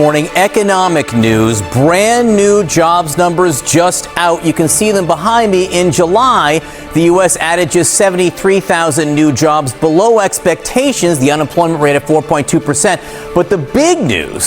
morning. Economic news, brand new jobs numbers just out. You can see them behind me. In July, the U.S. added just 73,000 new jobs, below expectations. The unemployment rate at 4.2%. But the big news,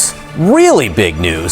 really big news,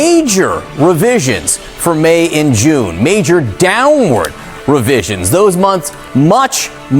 major revisions for May and June, major downward revisions. Those months much,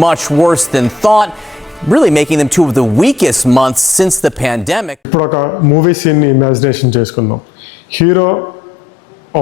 much worse than thought, really making them two of the weakest months since the pandemic. ఇప్పుడు ఒక movie scene imagination చేసుకుందాం. Hero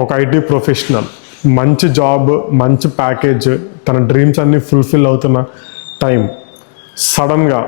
ఒక IT professional, మంచి job, మంచి package, తన dreams అన్నీ fulfil అవుతున్న time సడన్గా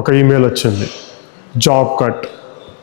ఒక ఈమెయిల్ వచ్చింది, జాబ్ కట్.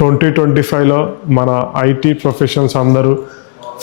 2025లో మన ఐటీ ప్రొఫెషనల్స్ అందరూ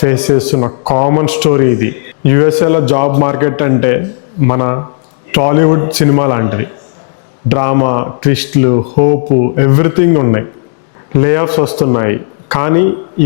ఫేస్ చేస్తున్న కామన్ స్టోరీ ఇది. యుఎస్ఏలో జాబ్ మార్కెట్ అంటే మన టాలీవుడ్ సినిమా లాంటిది. డ్రామా, ట్విస్ట్లు, హోపు, ఎవ్రీథింగ్ ఉన్నాయి. లే ఆఫ్స్ వస్తున్నాయి, కానీ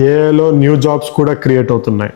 ఏఐలో న్యూ జాబ్స్ కూడా క్రియేట్ అవుతున్నాయి.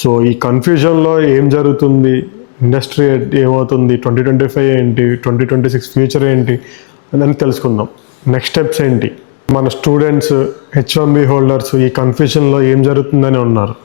సో ఈ కన్ఫ్యూజన్లో ఏం జరుగుతుంది, ఇండస్ట్రీ ఏమవుతుంది, 2025 ఏంటి, 2026 ఫ్యూచర్ ఏంటి అని తెలుసుకుందాం. నెక్స్ట్ స్టెప్స్ ఏంటి, మన స్టూడెంట్స్, H1B హోల్డర్స్ ఈ కన్ఫ్యూజన్లో ఏం జరుగుతుందని ఉన్నారు.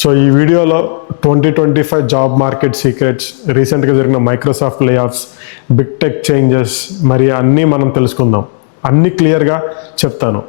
సో ఈ వీడియోలో 2025 జాబ్ మార్కెట్ సీక్రెట్స్, రీసెంట్గా జరిగిన మైక్రోసాఫ్ట్ లే ఆఫ్స్, బిగ్ టెక్ చేంజెస్, మరి అన్నీ మనం తెలుసుకుందాం. అన్నీ క్లియర్గా చెప్తాను.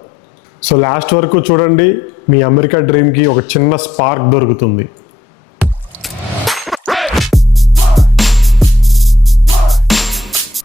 సో లాస్ట్ వరకు చూడండి, మీ అమెరికా డ్రీమ్కి ఒక చిన్న స్పార్క్ దొరుకుతుంది.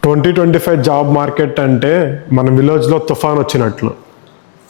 "2025 జాబ్ మార్కెట్ అంటే మన విలేజ్లో తుఫాన్ వచ్చినట్లు.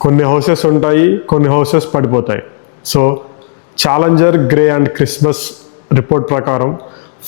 కొన్ని హౌసెస్ ఉంటాయి, కొన్ని హౌసెస్ పడిపోతాయి." So Challenger, Gray and Christmas report ప్రకారం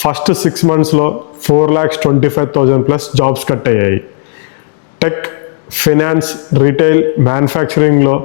ఫస్ట్ 6 monthsలో 4,25,000+ జాబ్స్ కట్ అయ్యాయి. టెక్, ఫైనాన్స్, రీటైల్, మ్యానుఫ్యాక్చరింగ్లో,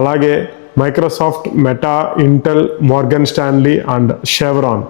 అలాగే Microsoft, Meta, Intel, Morgan Stanley and Chevron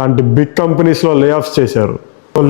లాంటి బిగ్ కంపెనీస్లో లే ఆఫ్స్ చేశారు.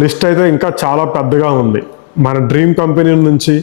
లిస్ట్ అయితే ఇంకా చాలా పెద్దగా ఉంది. మన డ్రీమ్ కంపెనీ నుంచి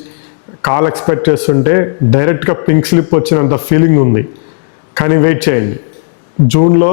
కాల్ ఎక్స్పెక్ట్ చేస్తుంటే డైరెక్ట్గా పింక్ స్లిప్ వచ్చినంత ఫీలింగ్ ఉంది. కానీ వెయిట్ చేయండి, జూన్లో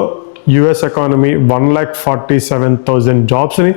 యుఎస్ ఎకానమీ 1,47,000 జాబ్స్ని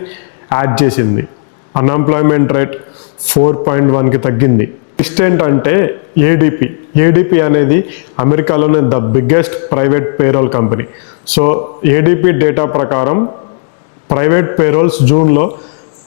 యాడ్ చేసింది. అన్ఎంప్లాయ్మెంట్ రేట్ 4.1కి తగ్గింది. నెక్స్ట్ ఏంటంటే ఏడిపి అనేది అమెరికాలోనే the biggest private payroll company. So ADP data ప్రకారం ప్రైవేట్ పేరోల్స్ జూన్లో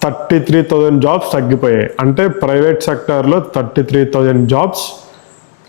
33,000 జాబ్స్ తగ్గిపోయాయి. అంటే ప్రైవేట్ సెక్టార్లో 33,000 జాబ్స్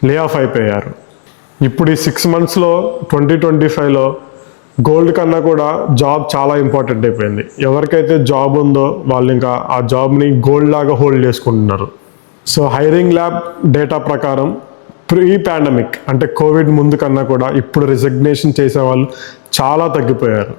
లే ఆఫ్ అయిపోయారు. ఇప్పుడు ఈ 6 monthsలో 2025లో గోల్డ్ కన్నా కూడా జాబ్ చాలా ఇంపార్టెంట్ అయిపోయింది. ఎవరికైతే జాబ్ ఉందో వాళ్ళు ఇంకా ఆ జాబ్ని గోల్డ్ లాగా హోల్డ్ చేసుకుంటున్నారు. సో హైరింగ్ ల్యాబ్ డేటా ప్రకారం ప్రీ పాండమిక్ అంటే కోవిడ్ ముందు కన్నా కూడా ఇప్పుడు రిజిగ్నేషన్ చేసే వాళ్ళు చాలా తగ్గిపోయారు.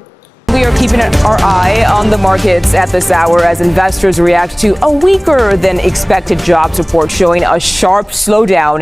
We are keeping our eye on the markets at this hour as investors react to a weaker than expected jobs report showing a sharp slowdown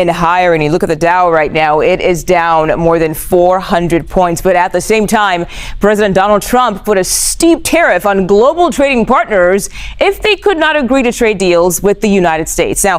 in hiring. You look at the Dow right now, it is down more than 400 points. But at the same time, President Donald Trump put a steep tariff on global trading partners if they could not agree to trade deals with the United States. Now,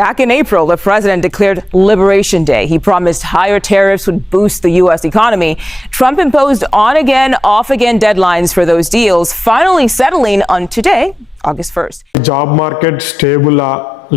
back in April, the president declared Liberation Day. He promised higher tariffs would boost the U.S. economy. Trump imposed on-again, off-again deadlines for those deals, finally settling on today, August 1st. Job market స్టేబులా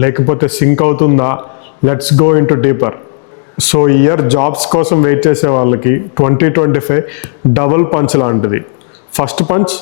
లేకపోతే sink అవుతుందా? Let's go into deeper. So year jobs కోసం wait చేసే వాళ్ళకి 2025 double punch లాంటిది. First punch,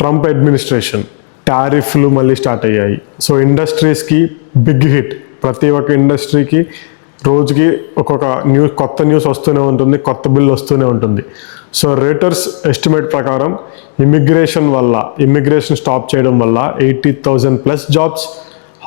Trump administration, టారిఫ్లు మళ్ళీ start అయ్యాయి. సో ఇండస్ట్రీస్కి బిగ్ హిట్. ప్రతి ఒక్క ఇండస్ట్రీకి రోజుకి ఒక్కొక్క కొత్త న్యూస్ వస్తూనే ఉంటుంది, కొత్త బిల్ వస్తూనే ఉంటుంది. సో రేటర్స్ ఎస్టిమేట్ ప్రకారం ఇమిగ్రేషన్ స్టాప్ చేయడం వల్ల 80,000+ జాబ్స్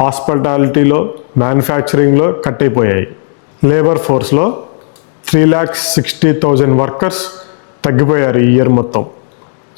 హాస్పిటాలిటీలో, మ్యానుఫ్యాక్చరింగ్లో కట్ అయిపోయాయి. లేబర్ ఫోర్స్లో 3,60,000 వర్కర్స్ తగ్గిపోయారు ఈ ఇయర్ మొత్తం.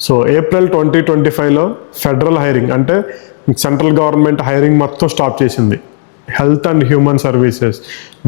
సో ఏప్రిల్ 2025లో ఫెడరల్ హైరింగ్ అంటే సెంట్రల్ గవర్నమెంట్ హైరింగ్ మొత్తం స్టాప్ చేసింది. Health and human services,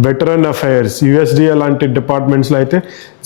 veteran affairs, USDA లాంటి డిపార్ట్మెంట్స్లో అయితే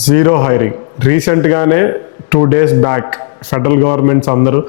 జీరో హైరింగ్. రీసెంట్గానే 2 days బ్యాక్ ఫెడరల్ గవర్నమెంట్స్ అందరూ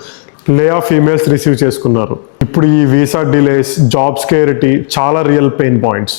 లే ఆఫ్ ఈమెయిల్స్ రిసీవ్ చేసుకున్నారు. ఇప్పుడు ఈ వీసా డిలేస్, జాబ్ స్కేరిటీ చాలా real pain points.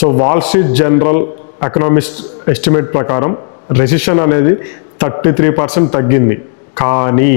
So wall street general economist estimate ప్రకారం రెసిషన్ అనేది 33% తగ్గింది. కానీ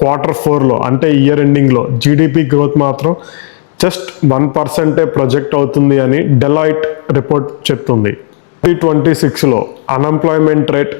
Q4లో అంటే ఇయర్ ఎండింగ్లో జీడిపి గ్రోత్ మాత్రం జస్ట్ 1% ప్రొజెక్ట్ అవుతుంది అని డెలాయిట్ రిపోర్ట్ చెప్తుంది. 2026లో అన్ఎంప్లాయ్మెంట్ రేట్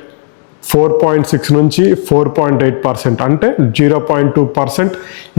4.6 నుంచి 4.8%, అంటే 0.2%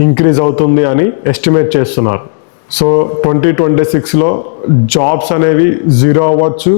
ఇంక్రీజ్ అవుతుంది అని ఎస్టిమేట్ చేస్తున్నారు. సో 2026లో జాబ్స్ అనేవి 0 అవ్వచ్చు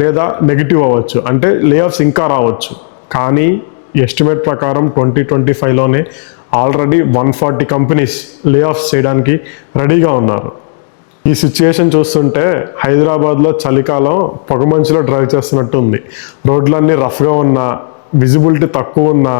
లేదా నెగిటివ్ అవ్వచ్చు, అంటే లేఆఫ్స్ ఇంకా రావచ్చు. కానీ ఎస్టిమేట్ ప్రకారం 2025లోనే ఆల్రెడీ 140 కంపెనీస్ లేఆఫ్స్ చేయడానికి రెడీగా ఉన్నారు. ఈ సిచ్యుయేషన్ చూస్తుంటే హైదరాబాద్లో చలికాలం పొగమంచులో డ్రైవ్ చేస్తున్నట్టు ఉంది. రోడ్లన్నీ రఫ్గా ఉన్నా, విజిబిలిటీ తక్కువ ఉన్నా,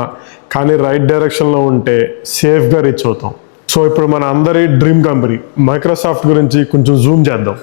కానీ రైట్ డైరెక్షన్లో ఉంటే సేఫ్గా రీచ్ అవుతాం. సో ఇప్పుడు మన అందరి డ్రీమ్ కంపెనీ మైక్రోసాఫ్ట్ గురించి కొంచెం జూమ్ చేద్దాం.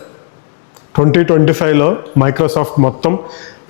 2025లో మైక్రోసాఫ్ట్ మొత్తం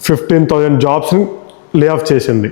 15,000 జాబ్స్ని లే ఆఫ్ చేసింది.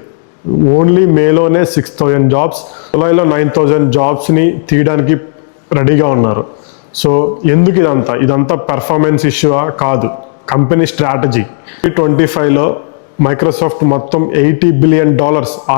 ఓన్లీ మేలోనే 6,000 జాబ్స్, జూలైలో 9,000 జాబ్స్ని తీయడానికి రెడీగా ఉన్నారు. సో ఎందుకు ఇదంతా పెర్ఫార్మెన్స్ ఇష్యూవా? కాదు, కంపెనీ స్ట్రాటజీ. 2025లో మైక్రోసాఫ్ట్ మొత్తం $80 బిలియన్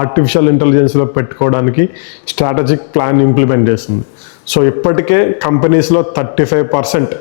ఆర్టిఫిషియల్ ఇంటెలిజెన్స్లో పెట్టుకోవడానికి స్ట్రాటజిక్ ప్లాన్ ఇంప్లిమెంట్ చేస్తుంది. సో ఇప్పటికే కంపెనీస్లో 35%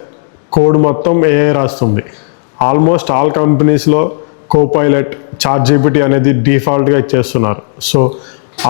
కోడ్ మొత్తం ఏఐ రాస్తుంది. ఆల్మోస్ట్ ఆల్ కంపెనీస్లో కోపైలట్, చాట్‌జిపిటి అనేది డిఫాల్ట్గా ఇచ్చేస్తున్నారు. So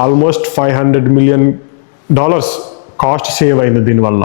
almost $500 million cost save అయింది దీనివల్ల.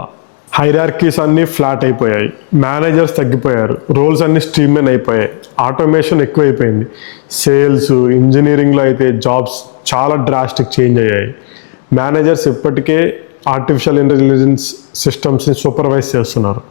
హైరార్కీస్ అన్నీ ఫ్లాట్ అయిపోయాయి, మేనేజర్స్ తగ్గిపోయారు, రోల్స్ అన్నీ స్ట్రీమ్లైన్ అయిపోయాయి, ఆటోమేషన్ ఎక్కువైపోయింది. సేల్స్, ఇంజనీరింగ్లో అయితే జాబ్స్ చాలా డ్రాస్టిక్ చేంజ్ అయ్యాయి. మేనేజర్స్ ఇప్పటికే ఆర్టిఫిషియల్ ఇంటెలిజెన్స్ సిస్టమ్స్ని సూపర్వైజ్ చేస్తున్నారు.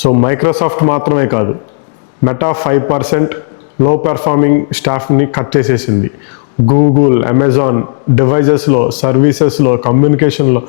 సో మైక్రోసాఫ్ట్ మాత్రమే కాదు, మెటా 5% లో పెర్ఫార్మింగ్ స్టాఫ్ని కట్ చేసేసింది. గూగుల్, అమెజాన్ డివైజెస్లో, సర్వీసెస్లో, కమ్యూనికేషన్లో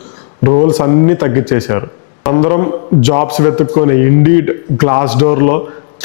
రోల్స్ అన్నీ తగ్గించేశారు. అందరం జాబ్స్ వెతుక్కొని ఇండీడ్, గ్లాస్ డోర్లో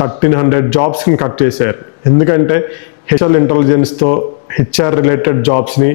1,300 జాబ్స్ని కట్ చేశారు. ఎందుకంటే హెచ్ఆర్ ఇంటెలిజెన్స్తో హెచ్ఆర్ రిలేటెడ్ జాబ్స్ని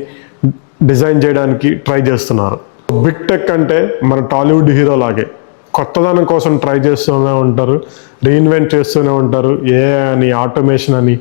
డిజైన్ చేయడానికి ట్రై చేస్తున్నారు. బిగ్ టెక్ అంటే మన టాలీవుడ్ హీరో లాగే కొత్తదనం కోసం ట్రై చేస్తూనే ఉంటారు, రీఇన్వెంట్ చేస్తూనే ఉంటారు. ఏఐ అని, ఆటోమేషన్ అని,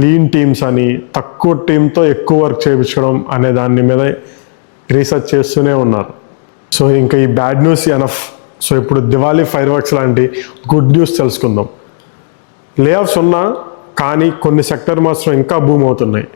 లీన్ టీమ్స్ అని, తక్కువ టీంతో ఎక్కువ వర్క్ చేయించడం అనే దాని మీద రీసెర్చ్ చేస్తూనే ఉన్నారు. సో ఇంకా ఈ బ్యాడ్ న్యూస్ ఎనఫ్. సో ఇప్పుడు దివాళీ ఫైర్ వర్క్స్ లాంటి గుడ్ న్యూస్ తెలుసుకుందాం. లేఆఫ్స్ ఉన్నా కానీ కొన్ని సెక్టర్ మాత్రం ఇంకా బూమ్ అవుతున్నాయి.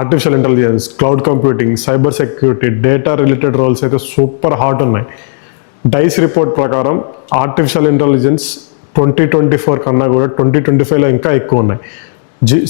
Artificial intelligence, cloud computing, cyber security, data related roles అయితే సూపర్ హాట్ ఉన్నాయి. డైస్ రిపోర్ట్ ప్రకారం ఆర్టిఫిషియల్ ఇంటెలిజెన్స్ 2024 కన్నా కూడా 2025లో ఇంకా ఎక్కువ ఉన్నాయి.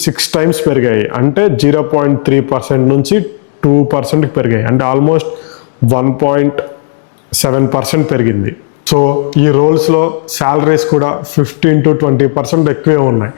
6 times పెరిగాయి, అంటే 0.3% నుంచి 2% పెరిగాయి, అంటే ఆల్మోస్ట్ 1.7% పెరిగింది. సో ఈ రోల్స్లో శాలరీస్ కూడా 15 to 20% ఎక్కువే ఉన్నాయి.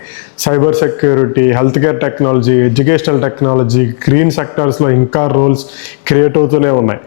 Cyber security, health care technology, educational technology, green సెక్టార్స్లో ఇంకా రోల్స్ క్రియేట్ అవుతూనే ఉన్నాయి.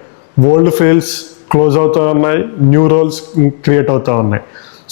ఓల్డ్ ఫీల్డ్స్ క్లోజ్ అవుతూ ఉన్నాయి, న్యూ రోల్స్ క్రియేట్ అవుతూ ఉన్నాయి.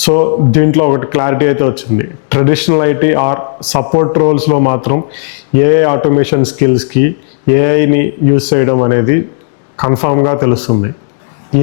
సో దీంట్లో ఒకటి క్లారిటీ అయితే వచ్చింది. ట్రెడిషనల్ ఐటీ ఆర్ సపోర్ట్ రోల్స్లో మాత్రం ఏఐ ఆటోమేషన్ స్కిల్స్కి ఏఐని యూజ్ చేయడం అనేది కన్ఫామ్గా తెలుస్తుంది.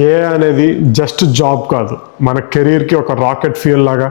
ఏఐ అనేది జస్ట్ జాబ్ కాదు, మన కెరీర్కి ఒక రాకెట్ ఫ్యూయల్ లాగా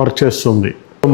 వర్క్ చేస్తుంది.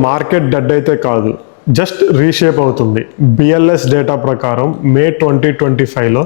మార్కెట్ డెడ్ అయితే కాదు, జస్ట్ రీషేప్ అవుతుంది. బిఎల్ఎస్ డేటా ప్రకారం మే 2025లో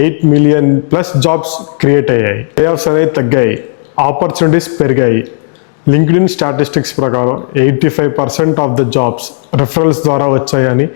8 million+ జాబ్స్ క్రియేట్ అయ్యాయి. లేఆఫ్స్ అనేవి తగ్గాయి, ఆపర్చునిటీస్ పెరిగాయి. లింక్డ్ఇన్ స్టాటిస్టిక్స్ ప్రకారం 85% ఆఫ్ ద జాబ్స్ రెఫరల్స్ ద్వారా వచ్చాయని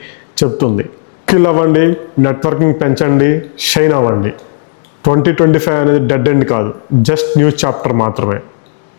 చెప్తుంది. స్కిల్ అవ్వండి, నెట్వర్కింగ్ పెంచండి, షైన్ అవ్వండి. 2025 అనేది డెడ్ ఎండ్ కాదు, జస్ట్ న్యూ చాప్టర్ మాత్రమే.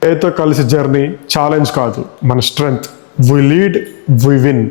ఏతో కలిసి జర్నీ ఛాలెంజ్ కాదు, మన strength. We lead, we win.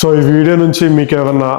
So ఈ వీడియో నుంచి మీకు ఏమన్నా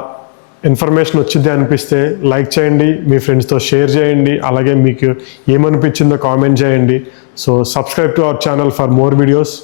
ఇన్ఫర్మేషన్ వచ్చింది అనిపిస్తే లైక్ చేయండి, మీ ఫ్రెండ్స్తో షేర్ చేయండి, అలాగే మీకు ఏమనిపించిందో కామెంట్ చేయండి. So subscribe to our channel for more videos.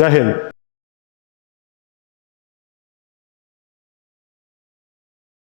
జై హింద్.